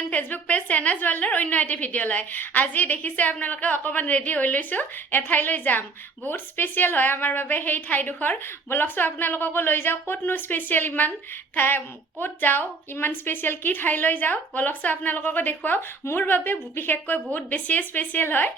And Facebook page চেনাজ ৱৰ্ল্ডৰ অন্য এটি video' লয়। আজি দেখিছে আপোনালোকে অকণমান ৰেডি হৈ লৈছোঁ, এঠাইলৈ যাম। বহুত স্পেচিয়েল হয় আমাৰ বাবে সেই ঠাইডোখৰ। বলকচোন আপোনালোককো লৈ যাওঁ। ক'তনো স্পেচিয়েল ইমান ঠাই, ক'ত যাওঁ, ইমান স্পেচিয়েল কি ঠাইলৈ যাওঁ, বলকচোন আপোনালোককো দেখুৱাওঁ। মোৰ বাবে বিশেষকৈ বহুত বেছিয়ে স্পেচিয়েল হয়।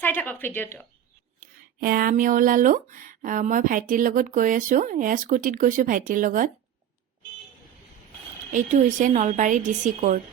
চাই থাকক ভিডিঅ'টো। আমি ওলালোঁ। মই ভাইটিৰ লগত গৈ আছোঁ। স্কুটিত গৈছোঁ ভাইটিৰ লগত। এইটো হৈছে নলবাৰী DC কোৰ্ট।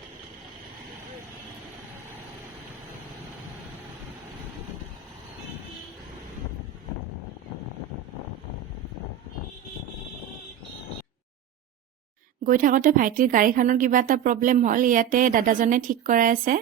গৈ থাকোঁতে ভাইটিৰ গাড়ীখনৰ কিবা এটা প্ৰব্লেম হ'ল। ইয়াতে দাদাজনে ঠিক কৰাই আছে।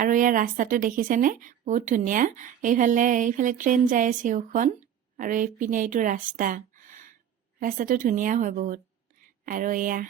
আৰু ইয়াৰ ৰাস্তাটো দেখিছেনে, বহুত ধুনীয়া। এইফালে ট্ৰেইন যাই আছে এখন, আৰু এইপিনে এইটো ৰাস্তাটো ধুনীয়া হয় বহুত। আৰু এয়া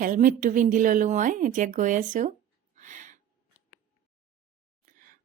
হেলমেটটো পিন্ধি ল'লোঁ মই, এতিয়া গৈ আছোঁ।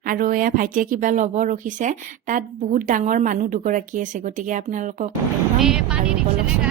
আৰু এয়া ভাইটিয়ে কিবা ল'ব ৰখিছে। তাত বহুত ডাঙৰ মানুহ দুগৰাকী আছে, গতিকে আপোনালোকক দেখুৱাম। আৰু বলকচোন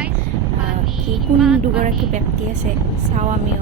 কোন দুগৰাকী ব্যক্তি আছে চাওঁ আমিও।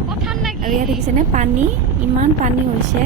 আৰু ইয়াত দেখিছেনে, ইমান পানী হৈছে,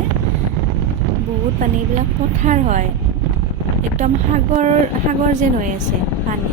বহুত পানী। এইবিলাক পথাৰ হয়, একদম সাগৰ যেন হৈ আছে পানী।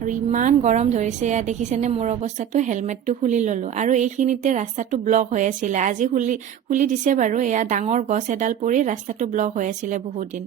আৰু ইমান গৰম ধৰিছে। ইয়াত দেখিছেনে মোৰ অৱস্থাটো। হেলমেটটো খুলি ল'লোঁ। আৰু এইখিনিতে ৰাস্তাটো ব্লক হৈ আছিলে। আজি খুলি দিছে বাৰু। এয়া ডাঙৰ গছ এডাল পৰি ৰাস্তাটো ব্লক হৈ আছিলে বহুত দিন।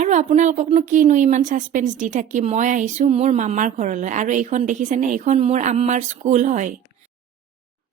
আৰু আপোনালোককনো কিনো ইমান ছাছপেন্স দি থাকি, মই আহিছোঁ মোৰ মামাৰ ঘৰলৈ। আৰু এইখন দেখিছেনে, এইখন মোৰ আম্মাৰ স্কুল হয়,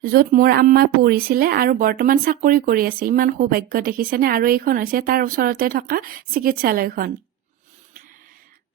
য'ত মোৰ আম্মা পঢ়িছিলে আৰু বৰ্তমান চাকৰি কৰি আছে। ইমান সৌভাগ্য দেখিছেনে। আৰু এইখন হৈছে তাৰ ওচৰতে থকা চিকিৎসালয়খন।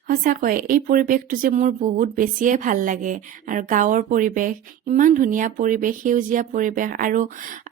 সঁচাকৈ এই পৰিৱেশটো যে মোৰ বহুত বেছিয়ে ভাল লাগে। আৰু গাঁৱৰ পৰিৱেশ, ইমান ধুনীয়া পৰিৱেশ, সেউজীয়া পৰিৱেশ। আৰু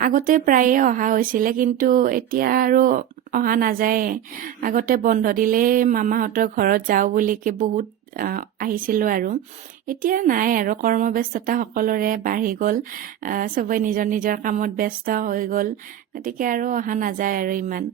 আগতে প্ৰায়ে অহা হৈছিলে, কিন্তু এতিয়া আৰু অহা নাযায়ে। আগতে বন্ধ দিলে মামাহঁতৰ ঘৰত যাওঁ বুলি বহুত আহিছিলোঁ। আৰু এতিয়া নাই, আৰু কৰ্মব্যস্ততা সকলোৰে বাঢ়ি গ'ল। চবেই নিজৰ নিজৰ কামত ব্যস্ত হৈ গ'ল, গতিকে আৰু অহা নাযায় আৰু ইমান।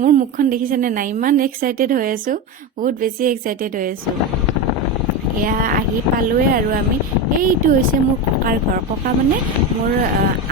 মোৰ মুখখন দেখিছেনে নাই, ইমান এক্সাইটেড হৈ আছোঁ, বহুত বেছি এক্সাইটেড হৈ আছোঁ। এয়া আহি পালোৱে। আৰু আমি, এইটো হৈছে মোৰ ককাৰ ঘৰ। ককা মানে মোৰ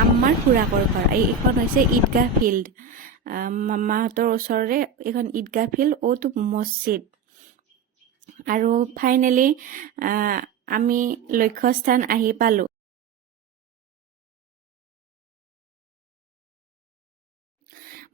আম্মাৰ খুৰাকৰ ঘৰ। এইখন হৈছে ঈদগাহ ফিল্ড, মামাহঁতৰ ওচৰৰে এইখন ঈদগাহ ফিল্ড, অ'টো মছজিদ। আৰু ফাইনেলি আমি লক্ষ্যস্থান আহি পালোঁ।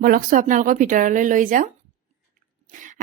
বলকচোন আপোনালোকৰ ভিতৰলৈ লৈ যাওঁ।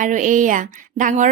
আৰু এইয়া ডাঙৰ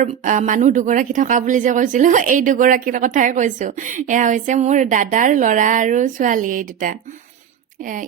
মানুহ দুগৰাকী থকা বুলি যে কৈছিলোঁ, এই দুগৰাকীৰ কথাই কৈছোঁ। এয়া হৈছে মোৰ দাদাৰ ল'ৰা আৰু ছোৱালী, এই দুটা।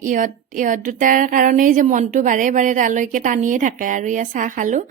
ইহঁত দুটাৰ কাৰণেই যে মনটো বাৰে বাৰে তালৈকে টানিয়ে থাকে। আৰু এয়া চাহ খালোঁ।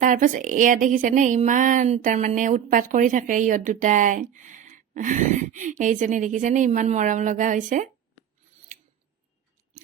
তাৰপাছত এয়া দেখিছেনে, ইমান তাৰমানে উৎপাত কৰি থাকে ইহঁত দুটাই। এইজনী দেখিছেনে, ইমান মৰম লগা হৈছে।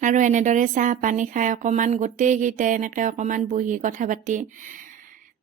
আৰু এনেদৰে চাহ পানী খাই অকণমান গোটেইকেইটাই এনেকৈ অকণমান বহি কথা পাতি।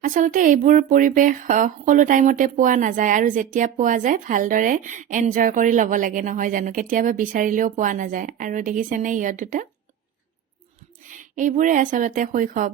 আচলতে এইবোৰ পৰিৱেশ সকলো টাইমতে পোৱা নাযায়। আৰু যেতিয়া পোৱা যায় ভালদৰে এনজয় কৰি ল'ব লাগে, নহয় জানো? কেতিয়াবা বিচাৰিলেও পোৱা নাযায়। আৰু দেখিছেনে ইহঁত দুটা, এইবোৰে আচলতে শৈশৱ।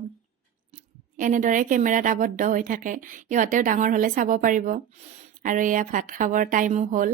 এনেদৰে কেমেৰাত আবদ্ধ হৈ থাকে। ইহঁতেও ডাঙৰ হ'লে চাব পাৰিব। আৰু এয়া ভাত খাবৰ টাইমো হ'ল।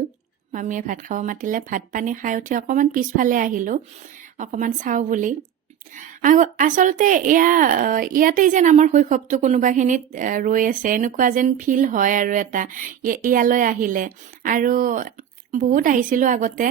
মামীয়ে ভাত খাব মাতিলে। ভাত পানী খাই উঠি অকণমান পিছফালে আহিলোঁ, অকণমান চাওঁ বুলি। আচলতে ইয়াতেই যেন আমাৰ শৈশৱটো কোনোবাখিনিত ৰৈ আছে, এনেকুৱা যেন ফিল হয়। আৰু এটা ইয়ালৈ আহিলে, আৰু বহুত আহিছিলোঁ আগতে।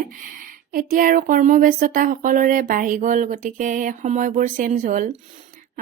এতিয়া আৰু কৰ্মব্যস্ততা সকলোৰে বাঢ়ি গ'ল, গতিকে সময়বোৰ চেঞ্জ হ'ল।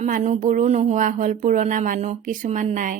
মানুহবোৰো নোহোৱা হ'ল, পুৰণা মানুহ কিছুমান নাই।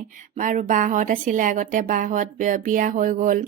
আৰু বাহঁত আছিলে আগতে, বাহঁত বিয়া হৈ গ'ল,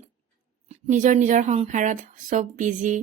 নিজৰ নিজৰ সংসাৰত চব বিজি।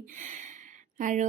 আৰু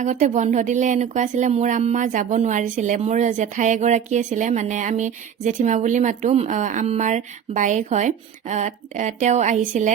আগতে বন্ধ দিলে এনেকুৱা আছিলে, মোৰ আম্মা যাব নোৱাৰিছিলে। মোৰ জেঠাই এগৰাকী আছিলে, মানে আমি জেঠীমা বুলি মাতোঁ, আম্মাৰ বায়েক হয়। তেওঁ আহিছিলে,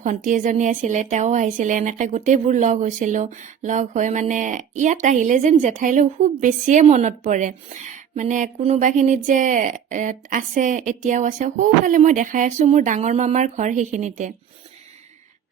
ভণ্টি এজনী আছিলে, তেওঁ আহিছিলে। এনেকৈ গোটেইবোৰ লগ হৈছিলোঁ। লগ হৈ মানে ইয়াত আহিলে যেন জেঠাইলৈ খুব বেছিয়ে মনত পৰে। মানে কোনোবাখিনিত যে আছে, এতিয়াও আছে। সৌফালে মই দেখাই আছোঁ মোৰ ডাঙৰ মামাৰ ঘৰ, সেইখিনিতে।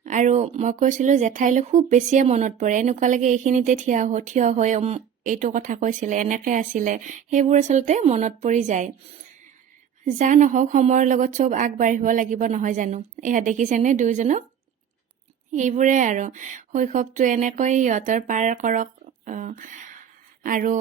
আৰু মই কৈছিলোঁ জেঠাইলৈ খুব বেছিয়ে মনত পৰে। এনেকুৱা লাগে এইখিনিতে থিয় হৈ এইটো কথা কৈছিলে, এনেকৈ আছিলে। সেইবোৰ আচলতে মনত পৰি যায়। যা নহওক, সময়ৰ লগত চব আগবাঢ়িব লাগিব, নহয় জানো? এয়া দেখিছেনে দুয়োজনক, এইবোৰে আৰু শৈশৱটো এনেকৈ সিহঁতৰ পাৰ কৰক। আৰু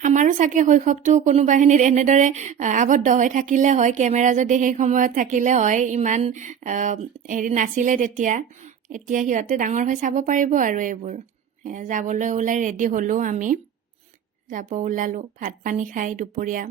আমাৰো চাগে শৈশৱটো কোনোবাখিনিত এনেদৰে আবদ্ধ হৈ থাকিলে হয়, কেমেৰা যদি সেই সময়ত থাকিলে হয়, ইমান হেৰি নাছিলে তেতিয়া। এতিয়া সিহঁতে ডাঙৰ হৈ চাব পাৰিব আৰু এইবোৰ। যাবলৈ ওলাই ৰেডি হ'লোঁ আমি, যাব ওলালোঁ ভাত পানী খাই দুপৰীয়া।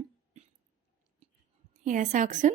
এয়া চাওকচোন।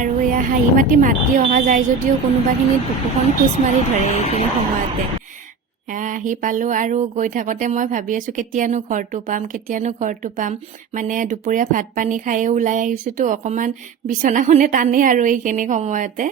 আৰু এয়া হাঁহি মাতি মাত দি অহা যায় যদিও কোনোবাখিনিত বুকুখন খোজ মাৰি ধৰে এইখিনি সময়তে। আহি পালোঁ আৰু গৈ থাকোঁতে মই ভাবি আছোঁ কেতিয়ানো ঘৰটো পাম। মানে দুপৰীয়া ভাত পানী খায়ে ওলাই আহিছোঁতো, অকণমান বিচনাখনে টানে আৰু এইখিনি সময়তে।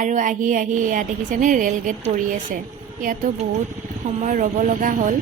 আৰু আহি ইয়াত দেখিছেনে ৰেল গেট পৰি আছে। ইয়াতো বহুত সময় ৰ'ব লগা হ'ল।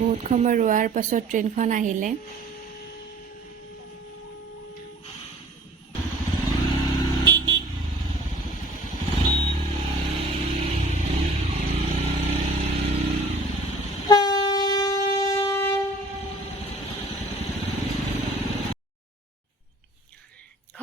বহুত সময় ৰোৱাৰ পাছত ট্ৰেইনখন আহিলে।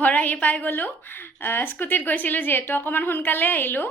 ঘৰ আহি পাই গ'লোঁ। স্কুটিত গৈছিলোঁ যিহেতু অকণমান সোনকালে আহিলোঁ।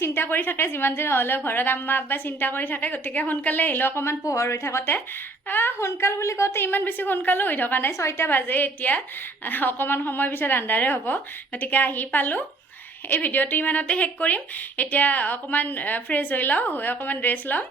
চিন্তা কৰি থাকে যিমান দিন হ'লেও ঘৰত আম্মা আব্বা চিন্তা কৰি থাকে, গতিকে সোনকালে আহিলোঁ অকণমান পোহৰ হৈ থাকোঁতে। সোনকাল বুলি কওঁতে ইমান বেছি সোনকালো হৈ থকা নাই, 6টা বাজে এতিয়া। অকণমান সময় পিছত আন্ধাৰে হ'ব, গতিকে আহি পালোঁ। এই ভিডিঅ'টো ইমানতে শেষ কৰিম। এতিয়া অকণমান ফ্ৰেছ হৈ লওঁ, অকণমান ৰেষ্ট ল'ম।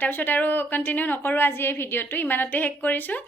তাৰপিছত আৰু কণ্টিনিউ নকৰোঁ আজি এই ভিডিঅ'টো, ইমানতে শেষ কৰিছোঁ।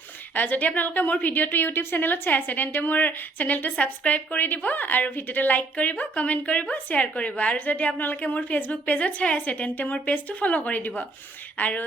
যদি আপোনালোকে মোৰ ভিডিঅ'টো ইউটিউব চেনেলত চাই আছে, তেন্তে মোৰ চেনেলটো ছাবস্ক্ৰাইব কৰি দিব আৰু ভিডিঅ'টো লাইক কৰিব, কমেণ্ট কৰিব, শ্বেয়াৰ কৰিব। আৰু যদি আপোনালোকে মোৰ ফেচবুক পেজত চাই আছে, তেন্তে মোৰ পেজটো ফ'ল' কৰি দিব আৰু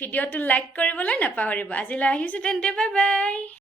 ভিডিঅ'টো লাইক কৰিবলৈ নাপাহৰিব। আজিলৈ আহিছোঁ তেন্তে, বাই বাই।